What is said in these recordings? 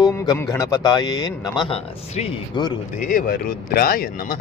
ಓಂ ಗಂ ಗಣಪತಾಯೇ ನಮಃ. ಶ್ರೀ ಗುರುದೇವ ರುದ್ರಾಯ ನಮಃ.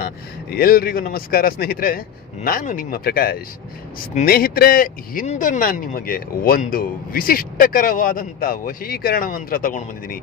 ಎಲ್ರಿಗೂ ನಮಸ್ಕಾರ ಸ್ನೇಹಿತರೆ, ನಾನು ನಿಮ್ಮ ಪ್ರಕಾಶ್. ಸ್ನೇಹಿತರೆ, ಇಂದು ನಾನು ನಿಮಗೆ ಒಂದು ವಿಶಿಷ್ಟಕರವಾದಂಥ ವಶೀಕರಣ ಮಂತ್ರ ತಗೊಂಡು ಬಂದಿದ್ದೀನಿ.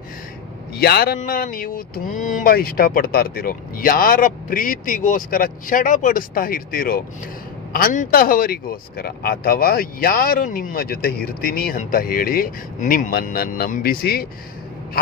ಯಾರನ್ನ ನೀವು ತುಂಬ ಇಷ್ಟಪಡ್ತಾ ಇರ್ತೀರೋ, ಯಾರ ಪ್ರೀತಿಗೋಸ್ಕರ ಚಡಪಡಿಸ್ತಾ ಇರ್ತೀರೋ ಅಂತಹವರಿಗೋಸ್ಕರ, ಅಥವಾ ಯಾರು ನಿಮ್ಮ ಜೊತೆ ಇರ್ತೀನಿ ಅಂತ ಹೇಳಿ ನಿಮ್ಮನ್ನು ನಂಬಿಸಿ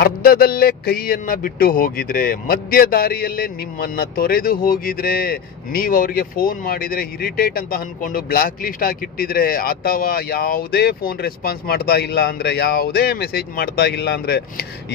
ಅರ್ಧದಲ್ಲೇ ಕೈಯನ್ನು ಬಿಟ್ಟು ಹೋಗಿದ್ರೆ, ಮಧ್ಯ ದಾರಿಯಲ್ಲೇ ನಿಮ್ಮನ್ನು ತೊರೆದು ಹೋಗಿದ್ರೆ, ನೀವು ಅವರಿಗೆ ಫೋನ್ ಮಾಡಿದರೆ ಇರಿಟೇಟ್ ಅಂತ ಅಂದ್ಕೊಂಡು ಬ್ಲ್ಯಾಕ್ ಲಿಸ್ಟ್ ಹಾಕಿಟ್ಟಿದ್ರೆ, ಅಥವಾ ಯಾವುದೇ ಫೋನ್ ರೆಸ್ಪಾನ್ಸ್ ಮಾಡ್ತಾ ಇಲ್ಲ ಅಂದರೆ, ಯಾವುದೇ ಮೆಸೇಜ್ ಮಾಡ್ತಾ ಇಲ್ಲ ಅಂದರೆ,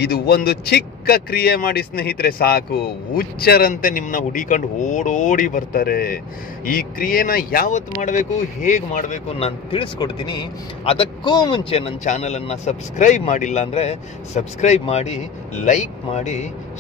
ಇದು ಒಂದು ಚಿಕ್ಕ ಕ್ರಿಯೆ ಮಾಡಿ ಸ್ನೇಹಿತರೆ ಸಾಕು, ಹುಚ್ಚರಂತೆ ನಿಮ್ಮನ್ನ ಹುಡಿಕೊಂಡು ಓಡೋಡಿ ಬರ್ತಾರೆ. ಈ ಕ್ರಿಯೆನ ಯಾವತ್ತು ಮಾಡಬೇಕು, ಹೇಗೆ ಮಾಡಬೇಕು ನಾನು ತಿಳಿಸ್ಕೊಡ್ತೀನಿ. ಅದಕ್ಕೂ ಮುಂಚೆ ನನ್ನ ಚಾನಲನ್ನು ಸಬ್ಸ್ಕ್ರೈಬ್ ಮಾಡಿಲ್ಲ ಅಂದರೆ ಸಬ್ಸ್ಕ್ರೈಬ್ ಮಾಡಿ, ಲೈಕ್ ಮಾಡಿ,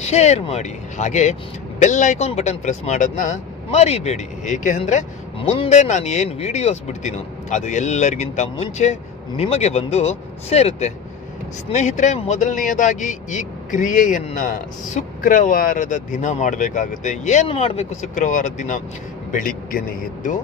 ಶೇರ್ ಮಾಡಿ, ಹಾಗೆ ಬೆಲ್ ಐಕಾನ್ ಬಟನ್ ಪ್ರೆಸ್ ಮಾಡೋದನ್ನ ಮರಿಬೇಡಿ. ಏಕೆ ಅಂದರೆ ಮುಂದೆ ನಾನು ಏನು ವಿಡಿಯೋಸ್ ಬಿಡ್ತೀನೋ ಅದು ಎಲ್ಲರಿಗಿಂತ ಮುಂಚೆ ನಿಮಗೆ ಬಂದು ಸೇರುತ್ತೆ. ಸ್ನೇಹಿತರೆ, ಮೊದಲನೆಯದಾಗಿ ಈ ಕ್ರಿಯೆಯನ್ನ ಶುಕ್ರವಾರದ ದಿನ ಮಾಡಬೇಕಾಗುತ್ತೆ. ಏನು ಮಾಡಬೇಕು ಶುಕ್ರವಾರದ ದಿನ? ಬೆಳಿಗ್ಗೆನೆ ಎದ್ದು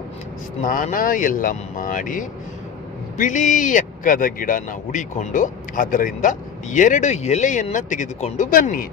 ಸ್ನಾನ ಎಲ್ಲ ಮಾಡಿ ಬಿಳಿ ಎಕ್ಕದ ಗಿಡನ ಹುಡಿಕೊಂಡು ಅದರಿಂದ 2 ಎಲೆಯನ್ನ ತೆಗೆದುಕೊಂಡು ಬನ್ನಿ.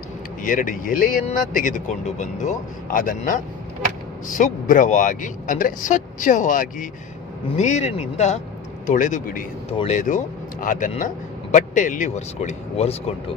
2 ಎಲೆಯನ್ನ ತೆಗೆದುಕೊಂಡು ಬಂದು ಅದನ್ನ ಶುಭ್ರವಾಗಿ ಅಂದರೆ ಸ್ವಚ್ಛವಾಗಿ ನೀರಿನಿಂದ ತೊಳೆದು ಬಿಡಿ. ತೊಳೆದು ಅದನ್ನ ಬಟ್ಟೆಯಲ್ಲಿ ಒರೆಸ್ಕೊಂಡು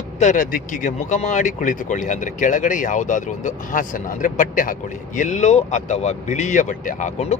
ಉತ್ತರ ದಿಕ್ಕಿಗೆ ಮುಖ ಮಾಡಿ ಕುಳಿತುಕೊಳ್ಳಿ. ಅಂದರೆ ಕೆಳಗಡೆ ಯಾವುದಾದ್ರೂ ಒಂದು ಆಸನ ಅಂದರೆ ಬಟ್ಟೆ ಹಾಕೊಳ್ಳಿ, ಎಲ್ಲೋ ಅಥವಾ ಬಿಳಿಯ ಬಟ್ಟೆ ಹಾಕೊಂಡು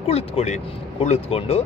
ಕುಳಿತುಕೊಂಡು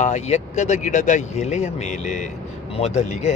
ಆ ಎಕ್ಕದ ಗಿಡದ ಎಲೆಯ ಮೇಲೆ ಮೊದಲಿಗೆ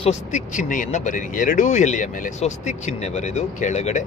ಸ್ವಸ್ತಿಕ್ ಚಿಹ್ನೆಯನ್ನು ಬರೆಯಿರಿ. 2 ಎಲೆಯ ಮೇಲೆ ಸ್ವಸ್ತಿಕ್ ಚಿಹ್ನೆ ಬರೆದು ಕೆಳಗಡೆ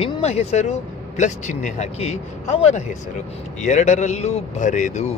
ನಿಮ್ಮ ಹೆಸರು ಪ್ಲಸ್ ಚಿಹ್ನೆ ಹಾಕಿ ಅವರ ಹೆಸರು 2ರಲ್ಲೂ ಬರೆದು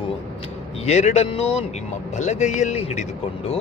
2ನ್ನೂ ನಿಮ್ಮ ಬಲಗೈಯಲ್ಲಿ ಹಿಡಿದುಕೊಂಡು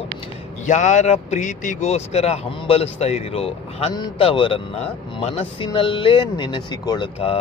ಯಾರ ಪ್ರೀತಿಗೋಸ್ಕರ ಹಂಬಲಿಸ್ತಾ ಇರೋ ಅಂಥವರನ್ನ ಮನಸ್ಸಿನಲ್ಲೇ ನೆನೆಸಿಕೊಳ್ತಾ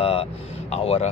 ಅವರ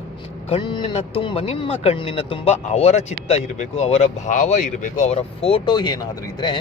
ಕಣ್ಣಿನ ತುಂಬ, ನಿಮ್ಮ ಕಣ್ಣಿನ ತುಂಬ ಅವರ ಚಿತ್ತ ಇರಬೇಕು, ಅವರ ಭಾವ ಇರಬೇಕು. ಅವರ ಫೋಟೋ ಏನಾದರೂ ಇದ್ರೆ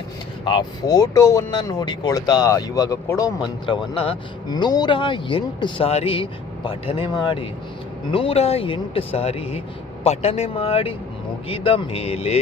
ಆ ಫೋಟೋವನ್ನು ನೋಡಿಕೊಳ್ತಾ ಇವಾಗ ಕೊಡೋ ಮಂತ್ರವನ್ನು 108 ಸಾರಿ ಪಠನೆ ಮಾಡಿ. 108 ಸಾರಿ ಪಠನೆ ಮಾಡಿ ಮುಗಿದ ಮೇಲೆ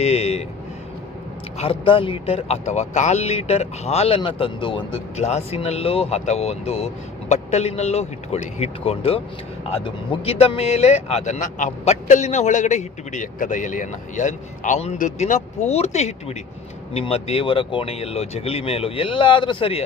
ಅರ್ಧ ಲೀಟರ್ ಅಥವಾ 1/4 ಲೀಟರ್ ಹಾಲನ್ನು ತಂದು ಒಂದು ಗ್ಲಾಸಿನಲ್ಲೋ ಅಥವಾ ಒಂದು ಬಟ್ಟಲಿನಲ್ಲೋ ಇಟ್ಕೊಂಡು ಅದು ಮುಗಿದ ಮೇಲೆ ಅದನ್ನು ಆ ಬಟ್ಟಲಿನ ಒಳಗಡೆ ಇಟ್ಟುಬಿಡಿ. ಎಕ್ಕದ ಎಲೆಯನ್ನು ಒಂದು ದಿನ ಪೂರ್ತಿ ಇಟ್ಬಿಡಿ. ನಿಮ್ಮ ದೇವರ ಕೋಣೆಯಲ್ಲೋ ಜಗಲಿ ಮೇಲೋ ಎಲ್ಲಾದರೂ ಸರಿ,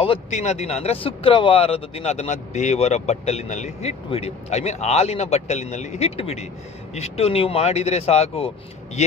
ಅವತ್ತಿನ ದಿನ ಅಂದರೆ ಶುಕ್ರವಾರದ ದಿನ ಅದನ್ನು ದೇವರ ಬಟ್ಟಲಿನಲ್ಲಿ ಇಟ್ಬಿಡಿ. ಹಾಲಿನ ಬಟ್ಟಲಿನಲ್ಲಿ ಇಟ್ಬಿಡಿ. ಇಷ್ಟು ನೀವು ಮಾಡಿದರೆ ಸಾಕು.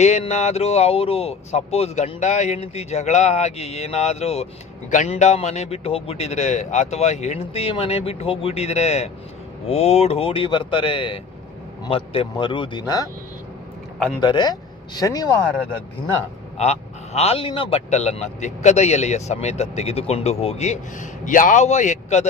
ಏನಾದರೂ ಅವರು ಸಪೋಸ್ ಗಂಡ ಹೆಂಡತಿ ಜಗಳ ಆಗಿ ಏನಾದರೂ ಗಂಡ ಮನೆ ಬಿಟ್ಟು ಹೋಗ್ಬಿಟ್ಟಿದ್ರೆ ಅಥವಾ ಹೆಂಡತಿ ಮನೆ ಬಿಟ್ಟು ಹೋಗ್ಬಿಟ್ಟಿದ್ರೆ ಓಡಿ ಬರ್ತಾರೆ. ಮತ್ತೆ ಮರುದಿನ ಅಂದರೆ ಶನಿವಾರದ ದಿನ ಆ ಹಾಲಿನ ಬಟ್ಟಲನ್ನು ಎಕ್ಕದ ಎಲೆಯ ಸಮೇತ ತೆಗೆದುಕೊಂಡು ಹೋಗಿ ಯಾವ ಎಕ್ಕದ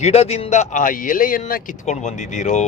ಗಿಡದಿಂದ ಆ ಎಲೆಯನ್ನ ಕಿತ್ಕೊಂಡು ಬಂದಿದ್ದೀರೋ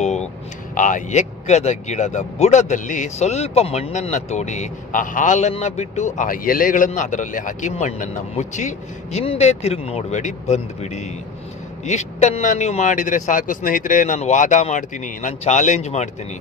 ಆ ಎಕ್ಕದ ಗಿಡದ ಬುಡದಲ್ಲಿ ಸ್ವಲ್ಪ ಮಣ್ಣನ್ನು ತೋಡಿ ಆ ಹಾಲನ್ನು ಬಿಟ್ಟು ಆ ಎಲೆಗಳನ್ನು ಅದರಲ್ಲಿ ಹಾಕಿ ಮಣ್ಣನ್ನು ಮುಚ್ಚಿ ಹಿಂದೆ ತಿರುಗಿ ನೋಡಬೇಡಿ, ಬಂದ್ಬಿಡಿ. ಇಷ್ಟನ್ನ ನೀವು ಮಾಡಿದರೆ ಸಾಕು ಸ್ನೇಹಿತರೆ. ನಾನು ವಾದ ಮಾಡ್ತೀನಿ, ನಾನು ಚಾಲೆಂಜ್ ಮಾಡ್ತೀನಿ,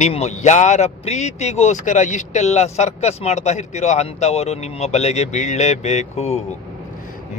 ನಿಮ್ಮ ಯಾರ ಪ್ರೀತಿಗೋಸ್ಕರ ಇಷ್ಟೆಲ್ಲ ಸರ್ಕಸ್ ಮಾಡ್ತಾ ಇರ್ತೀರೋ ಅಂಥವರು ನಿಮ್ಮ ಬಲೆಗೆ ಬೀಳಲೇಬೇಕು.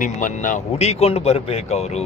ನಿಮ್ಮನ್ನ ಹುಡಿಕೊಂಡು ಬರಬೇಕು ಅವರು.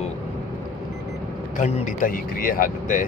ಖಂಡಿತ ಈ ಕ್ರಿಯೆ ಆಗುತ್ತೆ,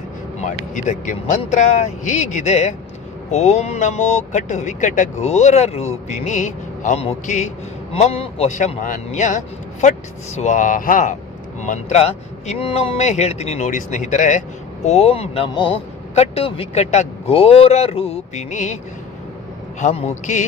ಮಾಡಿ. ಇದಕ್ಕೆ ಮಂತ್ರ ಹೀಗಿದೆ: ಓಂ ನಮೋ ಕಟು ವಿಕಟ ಘೋರ ರೂಪಿಣಿ ಅಮುಖಿ ಮಂ ವಶಮಾನ್ಯ ಫಟ್ ಸ್ವಾಹ. ಮಂತ್ರ ಇನ್ನೊಮ್ಮೆ ಹೇಳ್ತೀನಿ ನೋಡಿ ಸ್ನೇಹಿತರೆ. ಓಂ ನಮೋ ಕಟು ವಿಕಟ ಘೋರ ರೂಪಿಣಿ ಅಮುಖಿ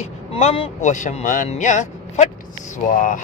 ಮಂ ವಶಮಾನ್ಯ ಫಟ್ ಸ್ವಾಹ.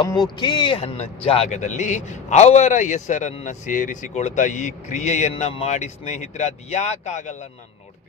ಅಮುಖಿ ಅನ್ನೋ ಜಾಗದಲ್ಲಿ ಅವರ ಹೆಸರನ್ನ ಸೇರಿಸಿಕೊಳ್ತಾ ಈ ಕ್ರಿಯೆಯನ್ನ ಮಾಡಿ ಸ್ನೇಹಿತರೆ. ಅದು ಯಾಕಾಗಲ್ಲ ನಾನು ನೋಡ್ತೀನಿ.